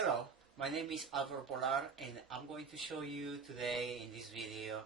Hello, my name is Alvaro Polar and I'm going to show you today in this video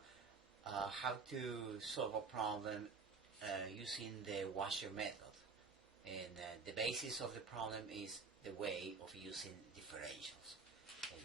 how to solve a problem using the washer method. And the basis of the problem is the way of using differentials. Okay.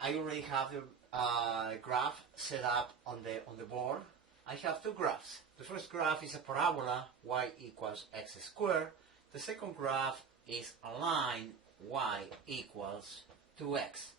I already have the graph set up on the board. I have two graphs. The first graph is a parabola, y equals x squared. The second graph is a line, y equals 2x,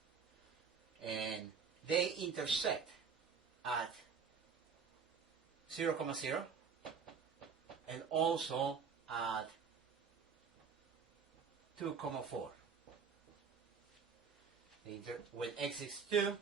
and they intersect at 0, 0 and also at 2, 4. When x is 2,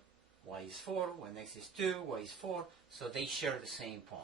y is 4. When x is 2, y is 4. So they share the same point.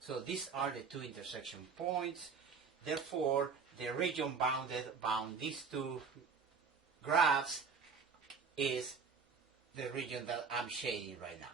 So these are the two intersection points. Therefore, the region bound these two graphs is the region that I'm shading right now.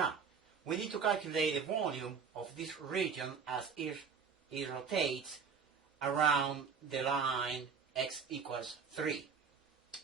Now, we need to calculate the volume of this region as it rotates around the line x equals 3.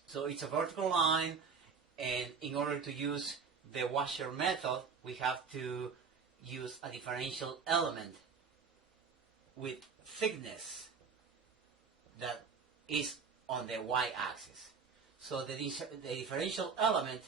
So it's a vertical line, and in order to use the washer method, we have to use a differential element with thickness that is on the y-axis. So the differential element,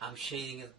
I'm shading it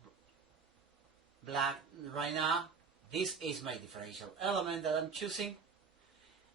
black right now. This is my differential element that I'm choosing,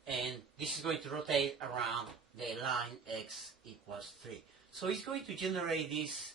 and this is going to rotate around the line x equals 3. So it's going to generate this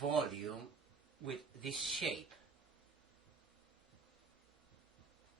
volume with this shape.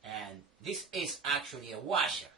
And this is actually a washer.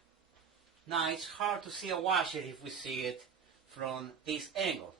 Now it's hard to see a washer if we see it from this angle.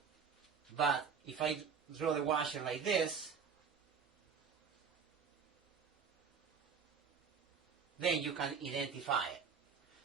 But if I draw the washer like this, then you can identify it.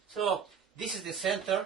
So this is the center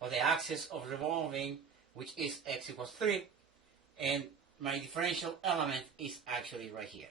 of the axis of revolving, which is x equals 3. And my differential element is actually right here.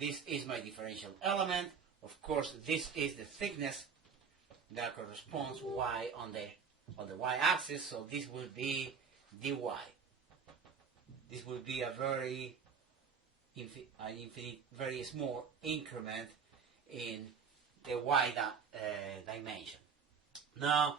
This is my differential element. Of course, this is the thickness that corresponds y on the y-axis. So this will be dy. This will be a very very small increment in the y dimension. Now,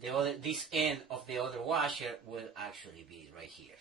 this end of the other washer will actually be right here.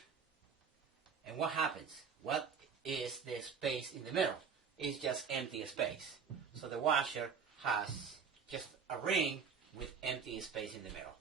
And what happens? What is the space in the middle? It's just empty space. So the washer has just a ring with empty space in the middle.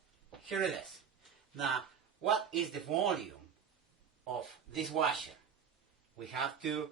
Here it is. Now, what is the volume of this washer? We have to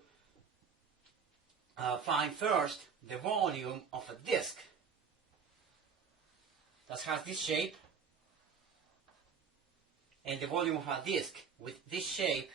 find first the volume of a disc that has this shape. And the volume of a disc with this shape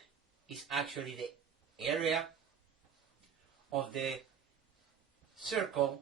is actually the area of the circle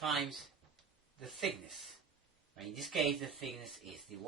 times the thickness. In this case, the thickness is dy.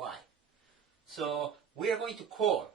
So we are going to call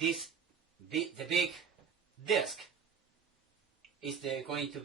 the big disc is going to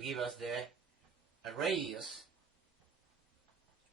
give us a radius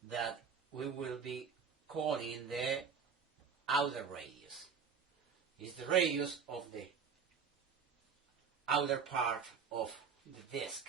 that we will be calling the outer radius. It's the radius of the outer part of the disc.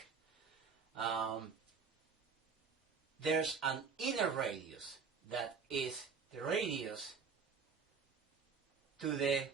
There's an inner radius that is the radius to the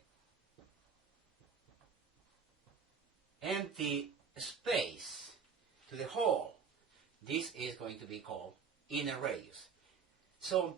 empty space, to the hole. This is going to be called inner radius. So,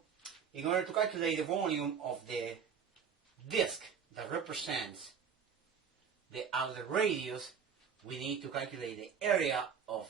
in order to calculate the volume of the disc that represents the outer radius, we need to calculate the area of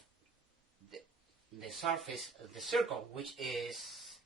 the surface of the circle, which is,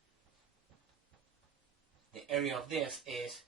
the area of this is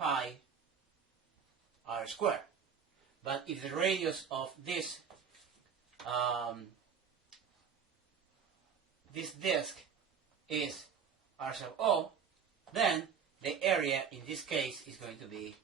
pi r squared. But if the radius of this this disc is r sub O, then the area in this case is going to be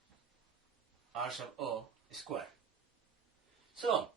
R sub O squared. So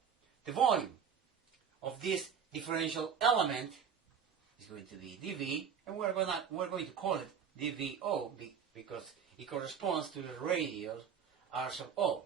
the volume of this differential element is going to be dV, and we're going to call it dVO because it corresponds to the radius R sub O.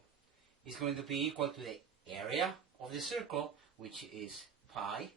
It's going to be equal to the area of the circle, which is pi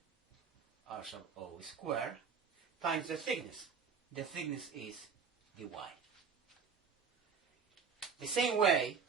R sub O squared, times the thickness. The thickness is dy. The same way,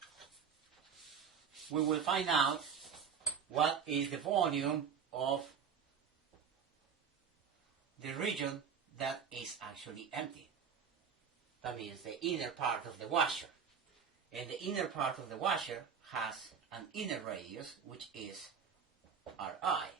we will find out what is the volume of the region that is actually empty. That means the inner part of the washer. And the inner part of the washer has an inner radius, which is Ri.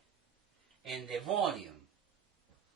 And the volume,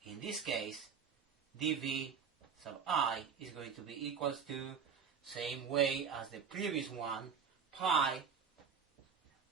in this case, dV sub I is going to be equal to, same way as the previous one, pi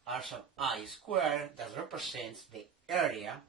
R sub I squared, that represents the area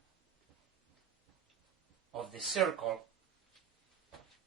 of the circle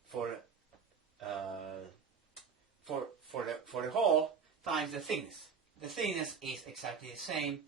for the hole times the thickness. The thickness is exactly the same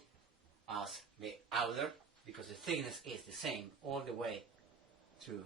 as the outer, because the thickness is the same all the way through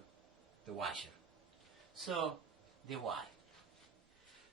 the washer. So dy.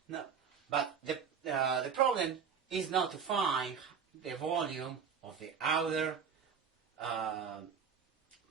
Now, but the problem is not to find the volume of the outer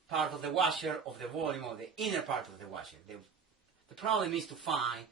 part of the washer, of the volume of the inner part of the washer. The problem is to find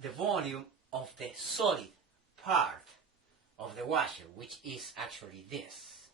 the volume of the solid part of the washer, which is actually this.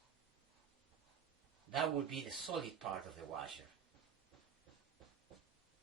That would be the solid part of the washer.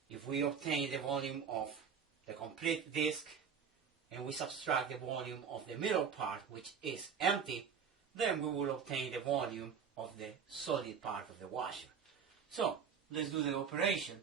If we obtain the volume of the complete disk and we subtract the volume of the middle part, which is empty, then we will obtain the volume of the solid part of the washer. So let's do the operation.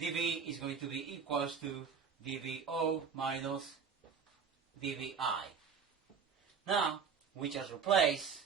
dV is going to be equals to dVO minus dVi. Now we just replace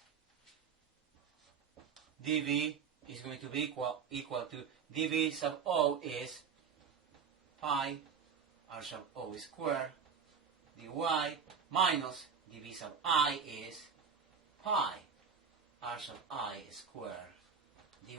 dV is going to be equal to dV sub O is pi R sub O squared dy minus dV sub I is pi R sub I squared dy.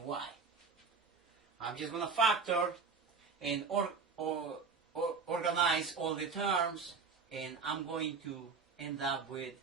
I'm just going to factor and organize all the terms, and I'm going to end up with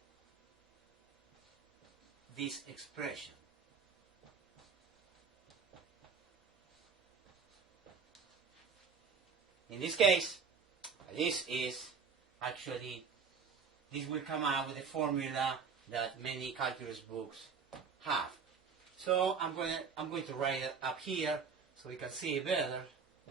this expression. In this case, this will come out with a formula that many calculus books have. So I'm going to write it up here so we can see it better.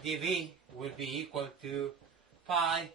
dV will be equal to pi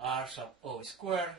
R sub O squared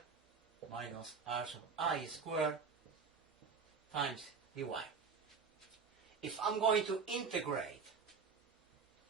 minus R sub I squared times dy. If I'm going to integrate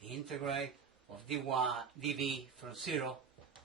the integral of dV from 0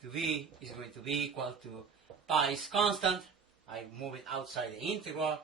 to V is going to be equal to pi is constant. I move it outside the integral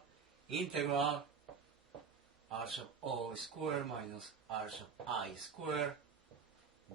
R sub O squared minus R sub I squared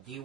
dy.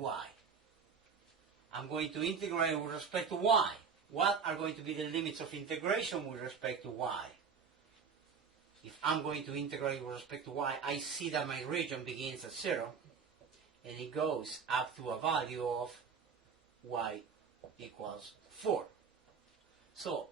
I'm going to integrate with respect to y. What are going to be the limits of integration with respect to y? If I'm going to integrate with respect to y, I see that my region begins at 0 and it goes up to a value of y equals 4. So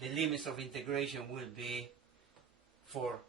the limits of integration will be for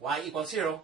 y equals 0,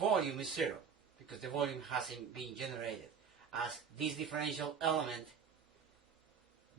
volume is 0, because the volume hasn't been generated. As this differential element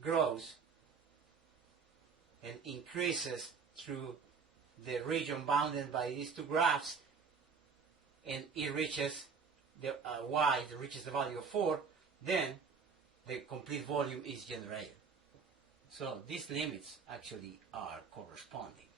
grows and increases through the region bounded by these two graphs, and it reaches the y reaches the value of 4, then the complete volume is generated. So these limits actually are corresponding.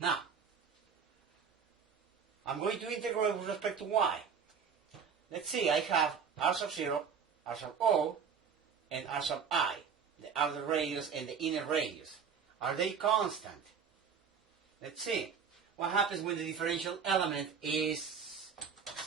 Now, I'm going to integrate with respect to y. Let's see, I have R sub 0, R sub O, and R sub I, the outer radius and the inner radius. Are they constant? Let's see. What happens when the differential element is,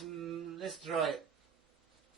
let's draw it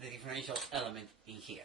the differential element in here.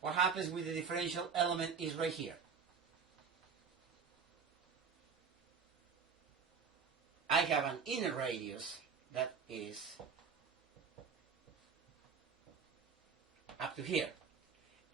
What happens with the differential element is right here. I have an inner radius that is up to here,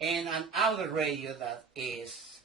and an outer radius that is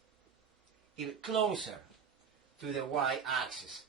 even closer to the y-axis.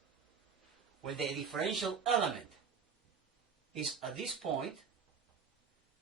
When the differential element is at this point,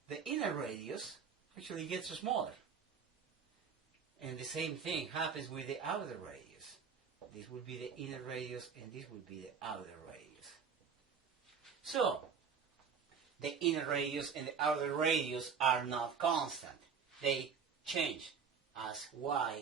the inner radius actually gets smaller. And the same thing happens with the outer radius. This would be the inner radius and this would be the outer radius. So, the inner radius and the outer radius are not constant. They change as y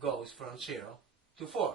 goes from 0 to 4.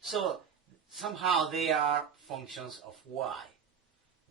So, somehow they are functions of y.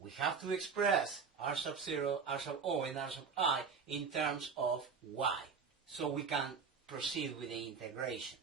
We have to express r sub 0, r sub o, and r sub I in terms of y, so we can proceed with the integration.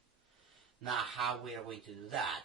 Now, how we are going to do that?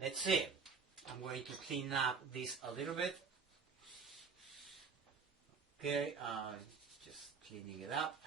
Let's see. I'm going to clean up this a little bit. Okay, just cleaning it up.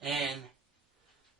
And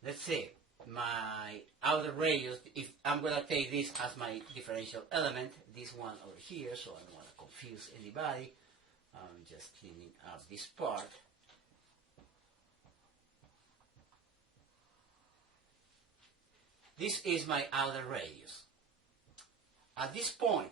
let's see, my outer radius, if I'm going to take this as my differential element, this one over here, so I don't want to confuse anybody. I'm just cleaning up this part. This is my outer radius. At this point,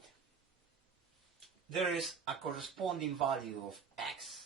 there is a corresponding value of x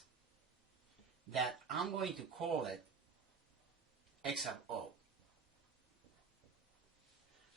that I'm going to call it x sub o.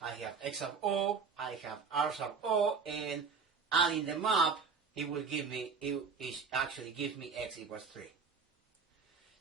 I have x sub o, I have r sub o, and adding them up, it will give me, it actually gives me x equals 3.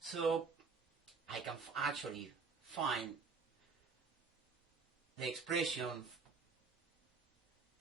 So I can actually find the expression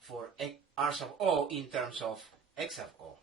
for r sub o in terms of x sub o.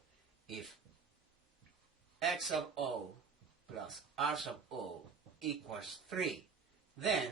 If x sub o plus r sub o equals 3, then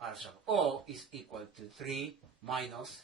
r sub o is equal to 3 minus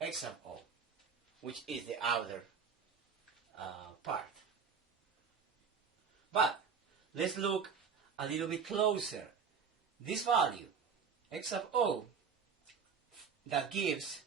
x sub o, which is the outer part. But let's look a little bit closer. This value, x sub o, that gives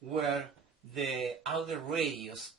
where the outer radius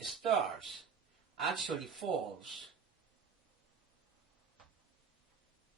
starts, actually falls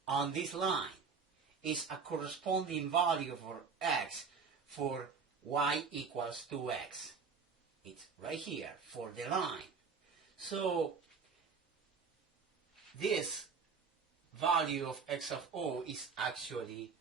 on this line. Is a corresponding value for x for y equals 2x. It's right here for the line. So this value of x sub o is actually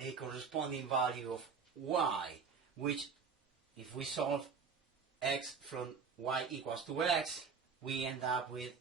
a corresponding value of y, which if we solve x from y equals 2x, we end up with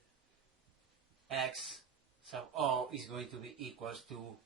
x sub o is going to be equals to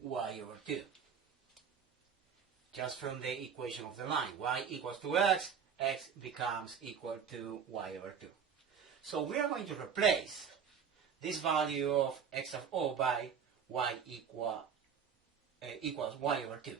y over 2. Just from the equation of the line, y equals to x, x becomes equal to y over 2. So we are going to replace this value of x sub o by y equals y over 2.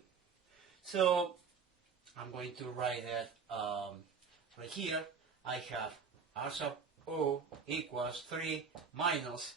So I'm going to write that right here. I have r sub o equals 3 minus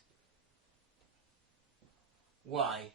y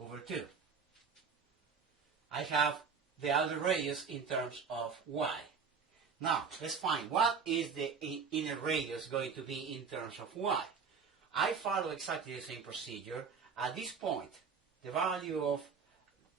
over 2. I have the outer radius in terms of y. Now, let's find what is the inner radius going to be in terms of y. I follow exactly the same procedure. At this point, the value of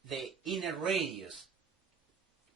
the inner radius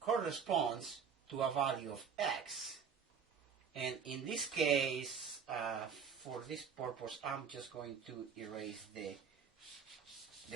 corresponds to a value of x. And in this case, for this purpose, I'm just going to erase the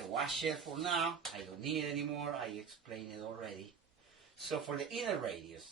washer for now. I don't need it anymore. I explained it already. So for the inner radius,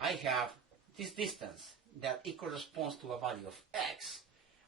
I have this distance that it corresponds to a value of x.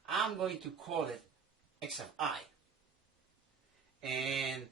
I'm going to call it x of I. And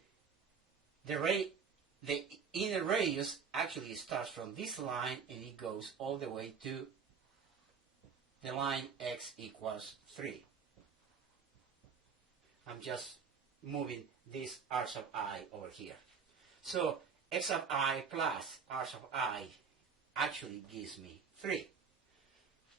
the inner radius actually starts from this line and it goes all the way to the line x equals 3. I'm just moving this r sub I over here. So x sub I plus r sub I actually gives me 3.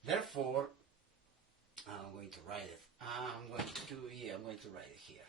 Therefore, I'm going to write it. I'm going to write it here.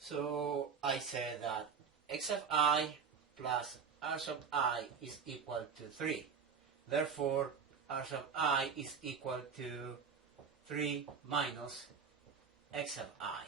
So I said that x sub I plus r sub I is equal to 3. Therefore, r sub I is equal to 3 minus x sub I.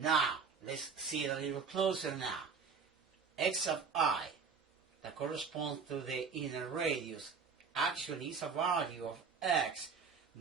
Now, let's see it a little closer now. X sub I, that corresponds to the inner radius, actually is a value of x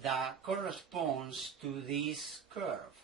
that corresponds to this curve.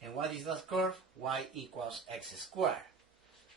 And what is that curve? Y equals x squared.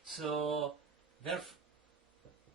So, therefore,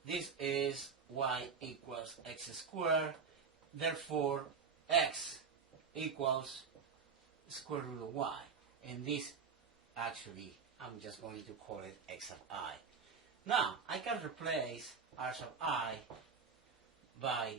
this is y equals x squared. Therefore, x equals square root of y. And this, actually, I'm just going to call it x sub I. Now, I can replace r sub I by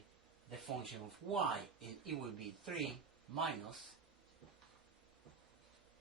the function of y, and it will be 3 minus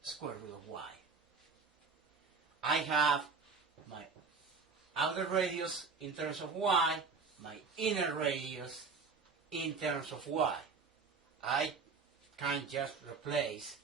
square root of y. I have my outer radius in terms of y, my inner radius in terms of y. I can just replace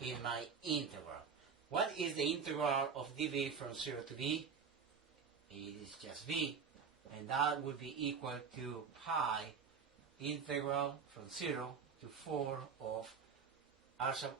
in my integral. What is the integral of dv from 0 to b? It is just v, and that would be equal to pi integral from 0 to 4 of r sub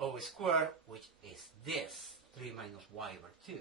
o squared, which is this, 3 minus y over 2.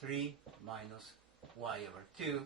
3 minus y over 2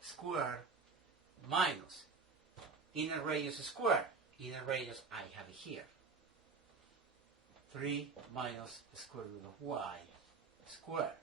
squared minus inner radius squared. Inner radius I have it here. 3 minus the square root of y squared.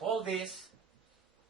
All this,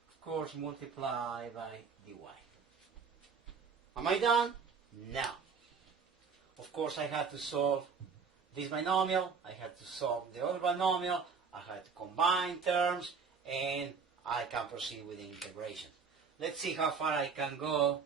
of course, multiplied by dy. Am I done? No. Of course, I had to solve this binomial. I had to solve the other binomial. I had to combine terms, and I can proceed with the integration. Let's see how far I can go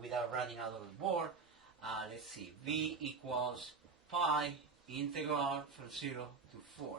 without running out of the board. Let's see. V equals pi integral from 0 to 4.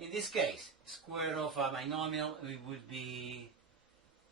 In this case, square of a binomial, it would be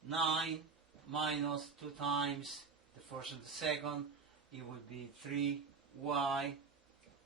9 minus 2 times the first and the second. It would be 3y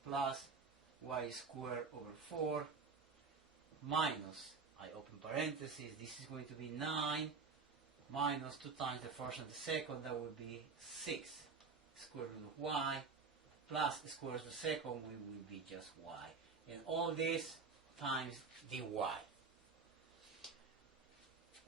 plus y squared over 4 minus, I open parentheses, this is going to be 9 minus 2 times the first and the second, that would be 6 square root of y plus the square of the second, will be just y. And all this times dy.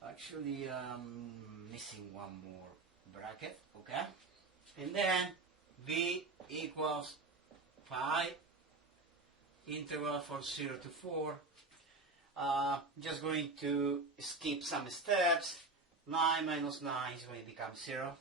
Actually, I'm missing one more bracket, okay? And then v equals pi integral from 0 to 4. Just going to skip some steps. 9 minus 9 is going to become 0.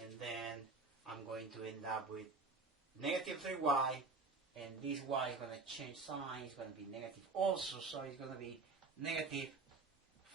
And then I'm going to end up with negative 3y. And this y is going to change sign. It's going to be negative also. So it's going to be negative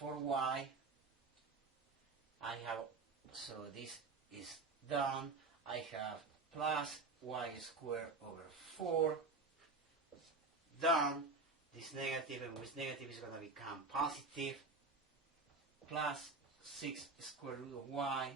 4y. So this is done. I have plus y squared over 4. Done. This negative, and with negative is going to become positive, plus 6 square root of y,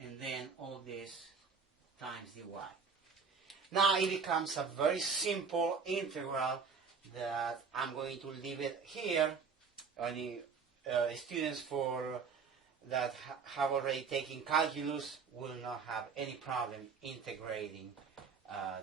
and then all this times dy. Now it becomes a very simple integral that I'm going to leave it here. Any students that have already taken calculus will not have any problem integrating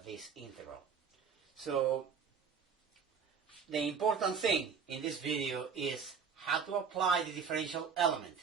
this integral. So the important thing in this video is how to apply the differential element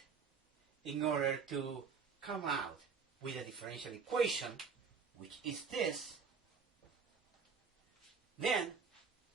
in order to come out with a differential equation, which is this. Then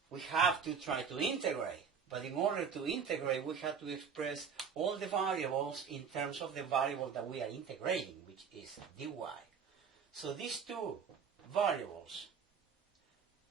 we have to try to integrate. But in order to integrate, we have to express all the variables in terms of the variable that we are integrating, which is dy. So these two variables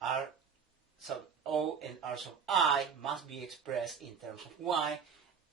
are sub o and r sub I must be expressed in terms of y,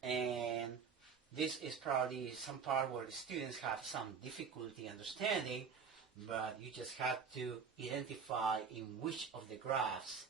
and this is probably some part where the students have some difficulty understanding, but you just have to identify in which of the graphs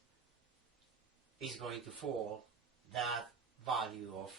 is going to fall that value of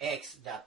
x that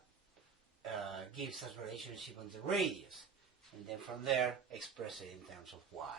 gives us relationship on the radius, and then from there express it in terms of y.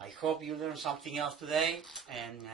I hope you learned something else today, and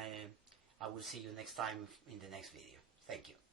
I will see you next time in the next video. Thank you.